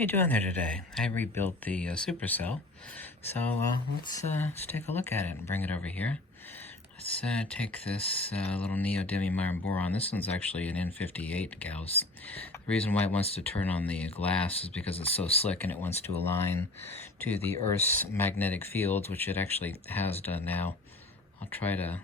you doing there today? I rebuilt the supercell, so let's take a look at it and bring it over here. Let's take this little neodymium iron boron. This one's actually an N58 Gauss. The reason why it wants to turn on the glass is because it's so slick and it wants to align to the Earth's magnetic fields, which it actually has done now. I'll try to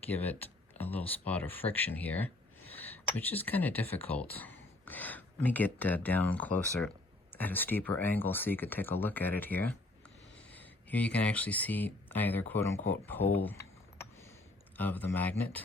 give it a little spot of friction here, which is kind of difficult. Let me get down closer at a steeper angle so you could take a look at it here. Here you can actually see either quote-unquote pole of the magnet.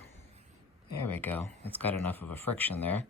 There we go. It's got enough of a friction there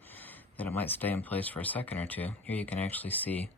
that it might stay in place for a second or two. Here you can actually see,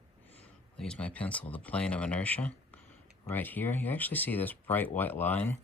I'll use my pencil, the plane of inertia. Right here, you actually see this bright white line.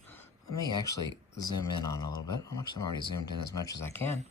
Let me actually zoom in on it a little bit. I'm already zoomed in as much as I can.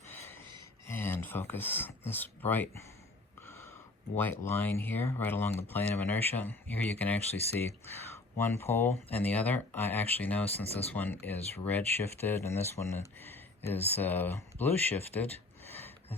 And focus this bright white line here right along the plane of inertia. Here you can actually see one pole and the other. I actually know, since this one is red shifted and this one is blue shifted,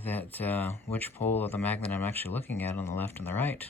that which pole of the magnet I'm actually looking at on the left and the right.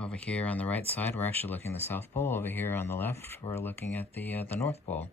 Over here on the right side, we're actually looking at the South Pole. Over here on the left, we're looking at the North Pole.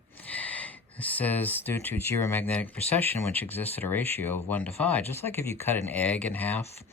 It says, due to geomagnetic precession, which exists at a ratio of 1 to 5, just like if you cut an egg in half,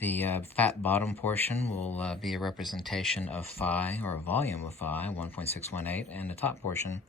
the fat bottom portion will be a representation of phi, or a volume of phi, 1.618, and the top portion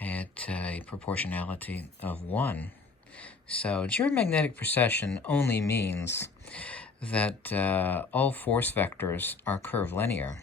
at a proportionality of 1. So geomagnetic precession only means that all force vectors are curvilinear,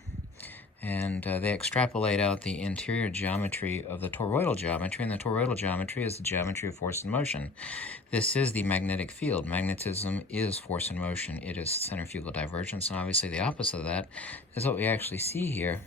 and they extrapolate out the interior geometry of the toroidal geometry, and the toroidal geometry is the geometry of force and motion. This is the magnetic field. Magnetism is force and motion. It is centrifugal divergence, and obviously the opposite of that is what we actually see here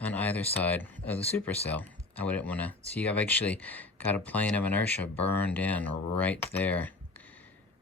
on either side of the supercell. I wouldn't want to see, I've actually got a plane of inertia burned in right there,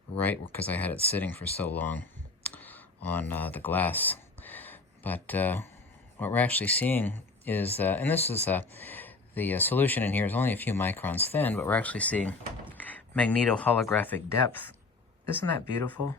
right because I had it sitting for so long on the glass. But what we're actually seeing is, and this is the solution in here is only a few microns thin, but we're actually seeing magnetoholographic depth. Isn't that beautiful?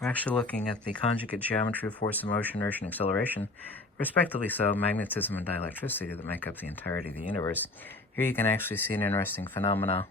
We're actually looking at the conjugate geometry of force and motion, inertia, and acceleration, respectively so, magnetism and dielectricity that make up the entirety of the universe. Here you can actually see an interesting phenomena.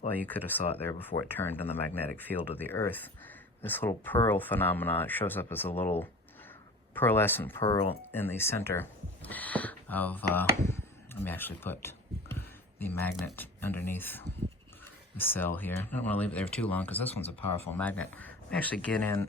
Well, you could have saw it there before it turned in the magnetic field of the Earth. This little pearl phenomena, it shows up as a little pearlescent pearl in the center of, let me actually put the magnet underneath the cell here. I don't want to leave it there too long because this one's a powerful magnet. Let me actually get in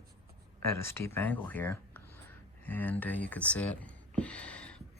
at a steep angle here, and you can see it.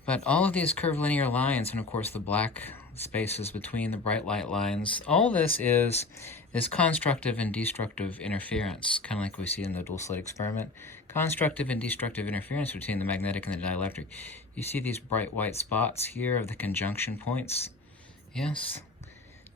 But all of these curvilinear lines, and of course the black spaces between the bright light lines, all this is constructive and destructive interference, kind of like we see in the dual slit experiment. Constructive and destructive interference between the magnetic and the dielectric. You see these bright white spots here of the conjunction points? Yes.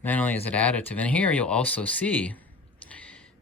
Not only is it additive, and here you'll also see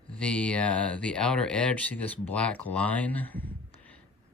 the outer edge. See this black line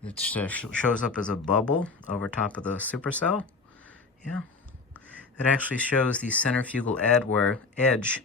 that shows up as a bubble over top of the supercell? Yeah. That actually shows the centrifugal edge.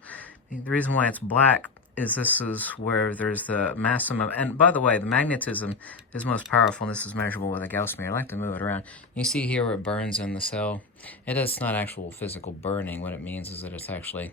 The reason why it's black is this is where there's the maximum, and by the way, the magnetism is most powerful, and this is measurable with a Gauss meter. I like to move it around. You see here where it burns in the cell. It's not actual physical burning. What it means is that it's actually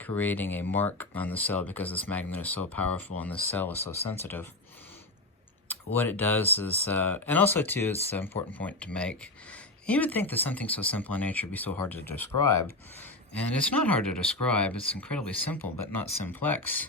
creating a mark on the cell because this magnet is so powerful and this cell is so sensitive. What it does is, and also too, it's an important point to make. You would think that something so simple in nature would be so hard to describe. And it's not hard to describe, it's incredibly simple, but not simplex,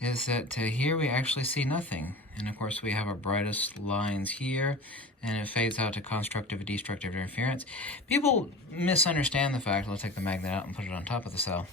is that here we actually see nothing. And of course we have our brightest lines here, and it fades out to constructive and destructive interference. People misunderstand the fact, let's take the magnet out and put it on top of the cell,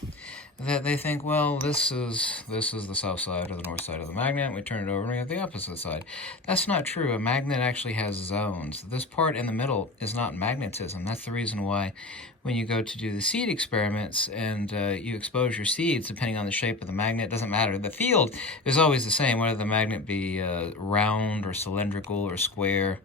that they think, well, this is the south side or the north side of the magnet, we turn it over and we have the opposite side. That's not true. A magnet actually has zones. This part in the middle is not magnetism. That's the reason why when you go to do the seed experiments and you expose your seeds, depending on the shape of the magnet, it doesn't matter. The field is always the same, whether the magnet be round or cylindrical or square.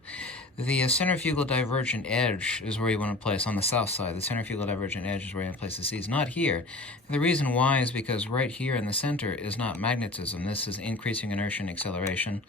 The centrifugal divergent edge is where you want to place, on the south side, the centrifugal divergent edge is where you want to place the C's, not here. And the reason why is because right here in the center is not magnetism. This is increasing inertia and acceleration.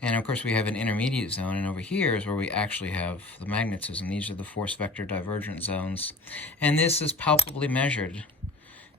And of course we have an intermediate zone, and over here is where we actually have the magnetism. These are the force vector divergent zones. And this is palpably measured.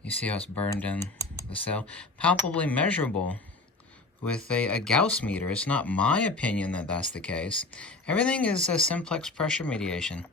You see how it's burned in the cell? Palpably measurable with a Gauss meter. It's not my opinion that that's the case. Everything is a simplex pressure mediation.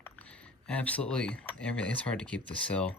Absolutely everything. It's hard to keep the cell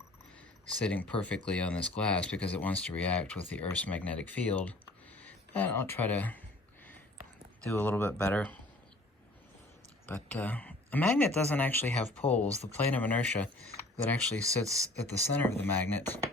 sitting perfectly on this glass because it wants to react with the Earth's magnetic field. But I'll try to do a little bit better. But a magnet doesn't actually have poles. The plane of inertia that actually sits at the center of the magnet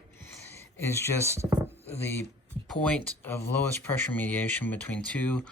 is just the point of lowest pressure mediation between two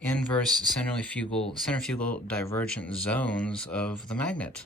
inverse centrifugal divergent zones of the magnet.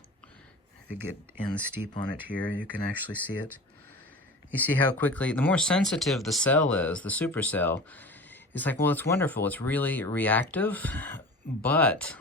If you get in steep on it here, you can actually see it. You see how quickly, the more sensitive the cell is, the supercell, it's like, well, it's wonderful, it's really reactive, but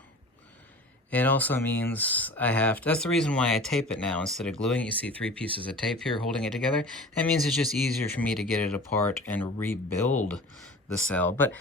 it also means I have to, that's the reason why I tape it now instead of gluing. You see 3 pieces of tape here holding it together. That means it's just easier for me to get it apart and rebuild the cell. But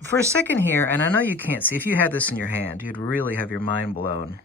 for a second here, and I know you can't see, if you had this in your hand, you'd really have your mind blown.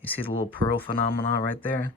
You see the little pearl phenomena right there?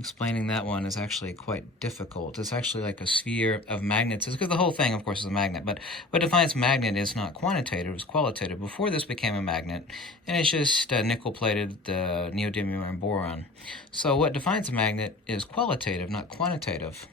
Explaining that one is actually quite difficult. It's actually like a sphere of magnets, because the whole thing, of course, is a magnet. But what defines magnet is not quantitative, it's qualitative. Before this became a magnet, and it's just nickel-plated neodymium iron boron. So what defines a magnet is qualitative, not quantitative.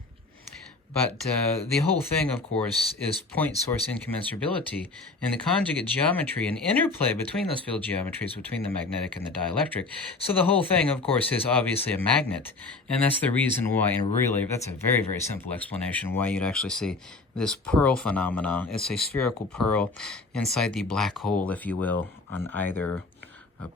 But the whole thing, of course, is point-source incommensurability and the conjugate geometry and interplay between those field geometries, between the magnetic and the dielectric. So the whole thing, of course, is obviously a magnet. And that's the reason why, and really, that's a very, very simple explanation why you'd actually see this pearl phenomena. It's a spherical pearl inside the black hole, if you will, on either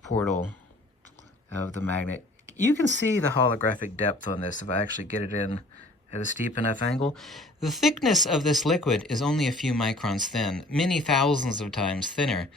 portal of the magnet. You can see the holographic depth on this if I actually get it in at a steep enough angle. The thickness of this liquid is only a few microns thin, many thousands of times thinner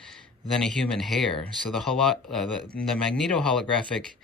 than a human hair. So the magnetoholographic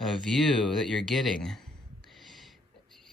view that you're getting,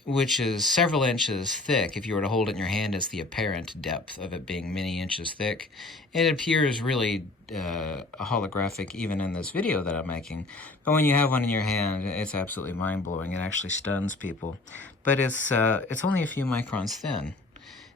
which is several inches thick, if you were to hold it in your hand, is the apparent depth of it being many inches thick. It appears really holographic even in this video that I'm making. But when you have one in your hand, it's absolutely mind-blowing. It actually stuns people. But it's only a few microns thin.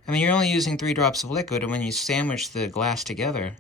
I mean, you're only using 3 drops of liquid, and when you sandwich the glass together,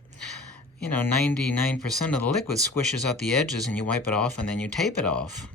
you know, 99% of the liquid squishes out the edges, and you wipe it off, and then you tape it off.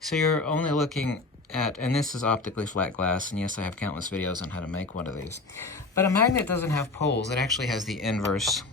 So you're only looking at, and this is optically flat glass, and yes, I have countless videos on how to make one of these. But a magnet doesn't have poles. It actually has the inverse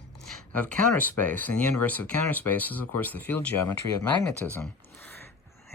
of counter space, and the inverse of counter space is, of course, the field geometry of magnetism.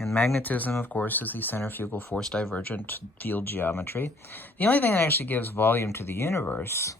And magnetism, of course, is the centrifugal force divergent field geometry. The only thing that actually gives volume to the universe,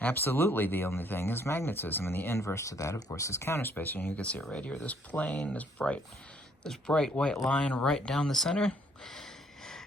absolutely the only thing, is magnetism. And the inverse to that, of course, is counter space. And you can see it right here, this plane, this bright white line right down the center.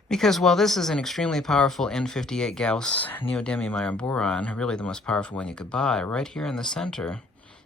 Because while this is an extremely powerful N58 Gauss neodymium iron boron, really the most powerful one you could buy, right here in the center,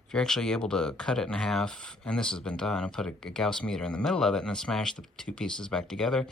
if you're actually able to cut it in half, and this has been done, and put a Gauss meter in the middle of it and then smash the 2 pieces back together,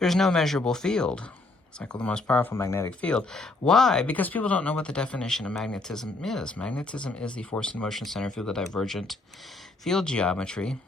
there's no measurable field. It's like, well, the most powerful magnetic field. Why? Because people don't know what the definition of magnetism is. Magnetism is the force in motion centrifugal divergent field geometry,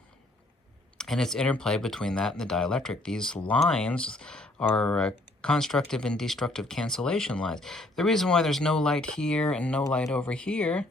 and its interplay between that and the dielectric. These lines are constructive and destructive cancellation lines. The reason why there's no light here and no light over here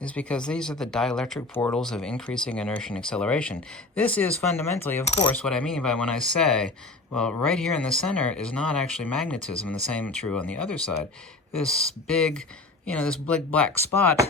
is because these are the dielectric portals of increasing inertia and acceleration. This is fundamentally, of course, what I mean by when I say, well, right here in the center is not actually magnetism. The same true on the other side. This big, this big black spot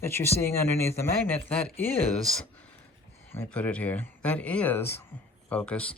that you're seeing underneath the magnet, that is, let me put it here, that is, focus,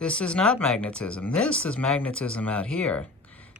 this is not magnetism. This is magnetism out here.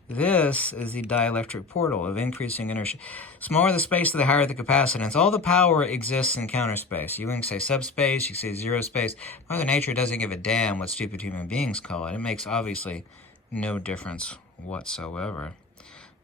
This is the dielectric portal of increasing inertia. Smaller the space, the higher the capacitance. All the power exists in counter space. You can say subspace, you can say zero space. Mother Nature doesn't give a damn what stupid human beings call it. It makes obviously no difference whatsoever.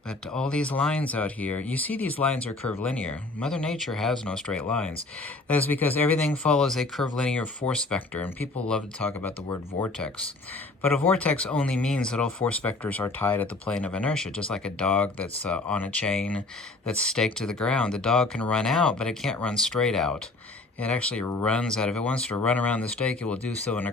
But all these lines out here, you see these lines are curvilinear. Mother Nature has no straight lines. That is because everything follows a curvilinear force vector, and people love to talk about the word vortex. But a vortex only means that all force vectors are tied at the plane of inertia, just like a dog that's on a chain that's staked to the ground. The dog can run out, but it can't run straight out. It actually runs out. If it wants to run around the stake, it will do so in a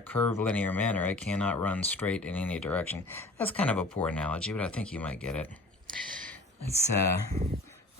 curvilinear manner. It cannot run straight in any direction. That's kind of a poor analogy, but I think you might get it. Let's, our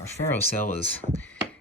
ferrocell is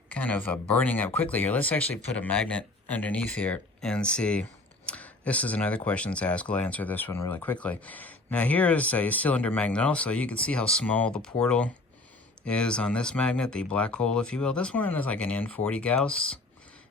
kind of burning up quickly here. Let's actually put a magnet underneath here and see. This is another question to ask. I'll answer this one really quickly. Now here is a cylinder magnet also. You can see how small the portal is on this magnet, the black hole, if you will. This one is like an N40 Gauss.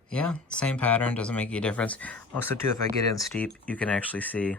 Yeah, same pattern, doesn't make any difference. Also, too, if I get in steep, you can actually see,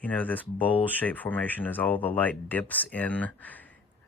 you know, this bowl-shaped formation as all the light dips in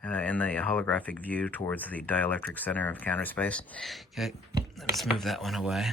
the holographic view towards the dielectric center of counter space. Okay, let's move that one away.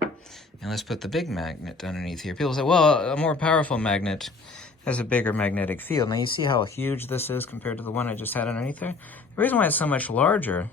And let's put the big magnet underneath here. People say, well, a more powerful magnet has a bigger magnetic field. Now, you see how huge this is compared to the one I just had underneath there? The reason why it's so much larger,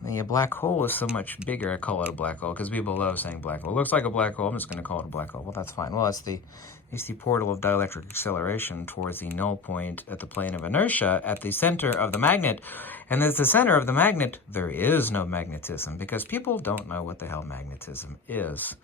the black hole is so much bigger. I call it a black hole because people love saying black hole. It looks like a black hole. I'm just going to call it a black hole. Well, that's fine. Well, it's the portal of dielectric acceleration towards the null point at the plane of inertia at the center of the magnet. And at the center of the magnet, there is no magnetism because people don't know what the hell magnetism is.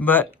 But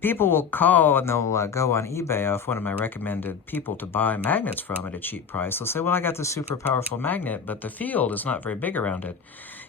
people will call and they'll go on eBay off one of my recommended people to buy magnets from at a cheap price. They'll say, well, I got this super powerful magnet, but the field is not very big around it.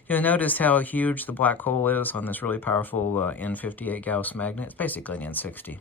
You'll notice how huge the black hole is on this really powerful N58 Gauss magnet. It's basically an N60.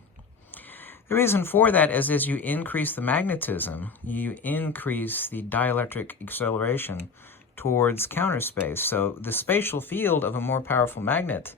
The reason for that is as you increase the magnetism, you increase the dielectric acceleration towards counter space. So the spatial field of a more powerful magnet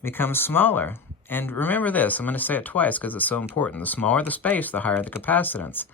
becomes smaller. And remember this, I'm going to say it twice because it's so important. The smaller the space, the higher the capacitance.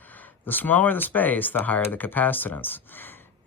The smaller the space, the higher the capacitance.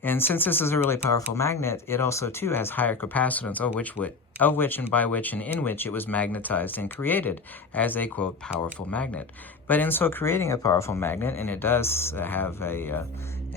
And since this is a really powerful magnet, it also, too, has higher capacitance, of which and by which and in which it was magnetized and created as a, quote, powerful magnet. But in so creating a powerful magnet, and it does have a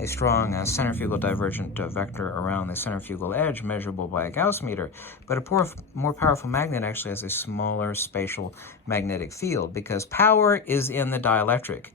strong centrifugal divergent vector around the centrifugal edge measurable by a Gauss meter, but a more powerful magnet actually has a smaller spatial magnetic field because power is in the dielectric.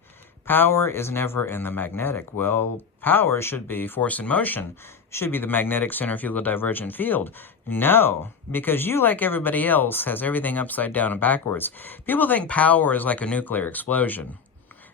Power is never in the magnetic. Well, power should be force in motion, should be the magnetic centrifugal divergent field. No, because you, like everybody else, has everything upside down and backwards. People think power is like a nuclear explosion.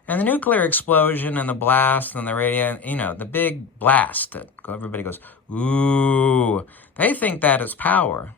And the nuclear explosion and the blast and the the big blast that everybody goes, ooh, they think that is power.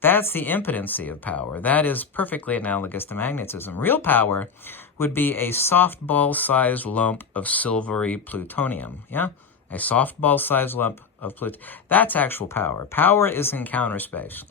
That's the impotency of power. That is perfectly analogous to magnetism. Real power would be a softball-sized lump of silvery plutonium, yeah? A softball-sized lump of plutonium. That's actual power. Power is in counter space.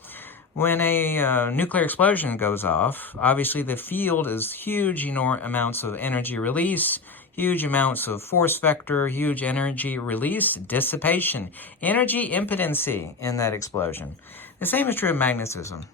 When a nuclear explosion goes off, obviously the field is huge, enormous amounts of energy release, huge amounts of force vector, huge energy release, dissipation, energy impotency in that explosion. The same is true of magnetism.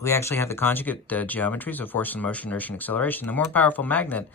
We actually have the conjugate geometries of force and motion, inertia, and acceleration. The more powerful magnet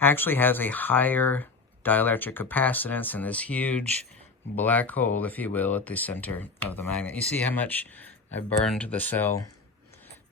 actually has a higher dielectric capacitance in this huge black hole, if you will, at the center of the magnet. You see how much I burned the cell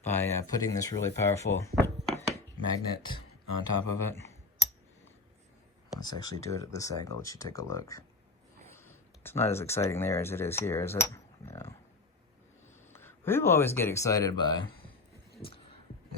by putting this really powerful magnet on top of it. Let's actually do it at this angle. Let you take a look. It's not as exciting there as it is here, is it? No. People always get excited by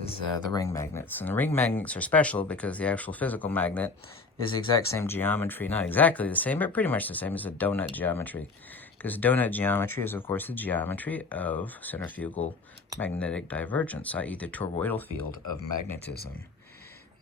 is the ring magnets. And the ring magnets are special because the actual physical magnet is the exact same geometry. Not exactly the same, but pretty much the same as the donut geometry. Because donut geometry is, of course, the geometry of centrifugal magnetic divergence, i.e. the toroidal field of magnetism.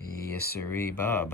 Yes, sirree, Bob.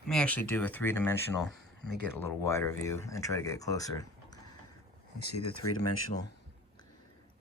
Let me actually do a three-dimensional. Let me get a little wider view and try to get closer. You see the three-dimensional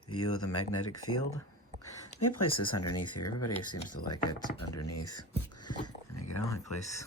view of the magnetic field? Let me place this underneath here. Everybody seems to like it underneath. There you go. I place...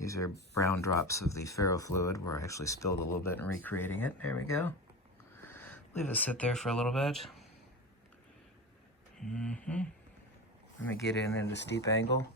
These are brown drops of the ferrofluid where I actually spilled a little bit in recreating it. There we go. Leave it sit there for a little bit. Let me get in at a steep angle.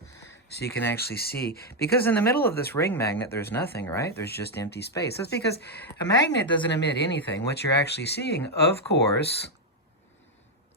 so you can actually see. Because in the middle of this ring magnet, there's nothing, right? There's just empty space. That's because a magnet doesn't emit anything. What you're actually seeing, of course,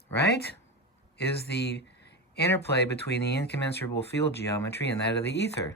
right, is the interplay between the incommensurable field geometry and that of the ether.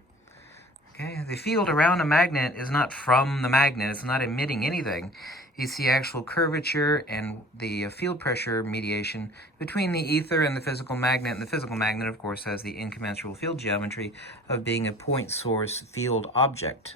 Okay, the field around a magnet is not from the magnet. It's not emitting anything. It's the actual curvature and the field pressure mediation between the ether and the physical magnet. And the physical magnet, of course, has the incommensurable field geometry of being a point source field object.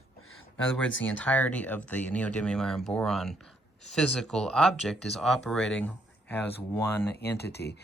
In other words, the entirety of the neodymium iron boron physical object is operating as one entity,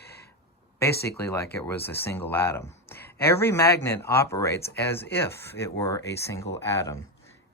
basically like it was a single atom. Every magnet operates as if it were a single atom,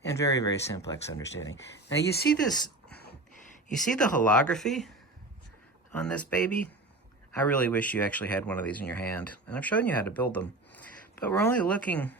in very, very simplex understanding. Now you see this, you see the holography on this baby? I really wish you actually had one of these in your hand, and I've shown you how to build them. But we're only looking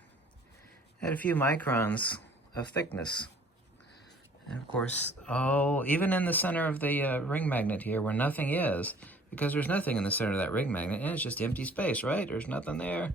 at a few microns of thickness. And of course, oh, even in the center of the ring magnet here, where nothing is, because there's nothing in the center of that ring magnet, and it's just empty space, right? There's nothing there.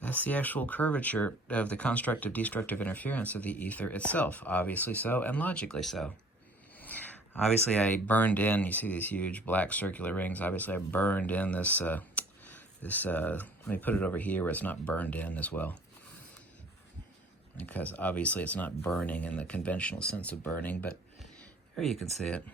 That's the actual curvature of the constructive-destructive interference of the ether itself, obviously so, and logically so. Obviously, I burned in, you see these huge black circular rings, obviously I burned in this, let me put it over here where it's not burned in as well. Because obviously it's not burning in the conventional sense of burning, but here you can see it.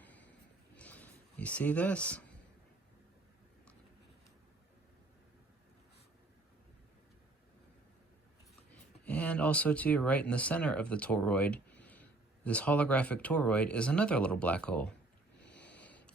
You see this? And also, too, right in the center of the toroid, this holographic toroid is another little black hole.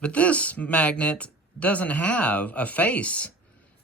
But this magnet doesn't have a face.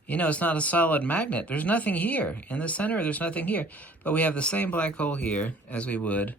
You know, it's not a solid magnet. There's nothing here. In the center, there's nothing here. But we have the same black hole here as we would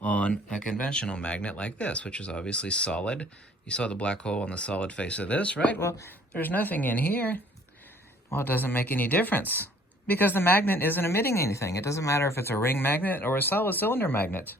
on a conventional magnet like this, which is obviously solid. You saw the black hole on the solid face of this, right? Well, there's nothing in here. Well, it doesn't make any difference, because the magnet isn't emitting anything. It doesn't matter if it's a ring magnet or a solid cylinder magnet.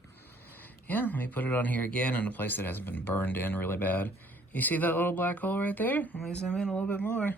Yeah, let me put it on here again in a place that hasn't been burned in really bad. You see that little black hole right there? Let me zoom in a little bit more.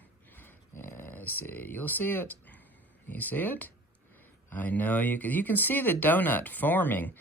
See, you'll see it. You see it? I know you can see the donut forming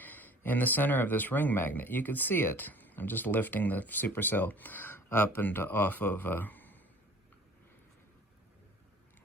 in the center of this ring magnet. You can see it. I'm just lifting the supercell up and off of...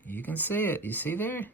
You can see it. You see there?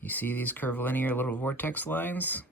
You see these curvilinear little vortex lines?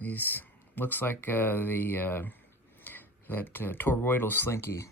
These looks like that toroidal slinky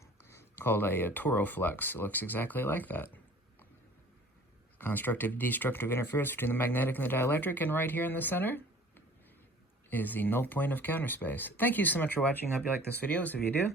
called a toroflux. It looks exactly like that. Constructive-destructive interference between the magnetic and the dielectric, and right here in the center is the null point of counter space. Thank you so much for watching. Hope you like this video. So if you do,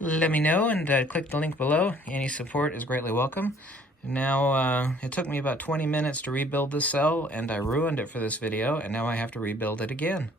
let me know and click the link below. Any support is greatly welcome. Now, it took me about 20 minutes to rebuild this cell, and I ruined it for this video, and now I have to rebuild it again.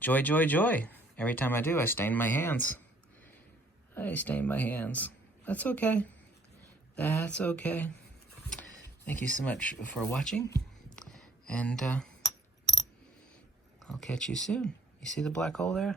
Joy, joy, joy. Every time I do, I stain my hands. I stain my hands. That's okay. That's okay. Thank you so much for watching, and I'll catch you soon. You see the black hole there?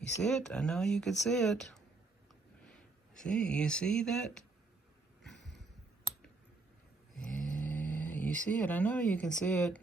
You see it? I know you could see it. See, you see that? You see it? I know you can see it.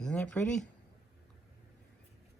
Isn't that pretty?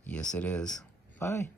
Yes, it is. Bye.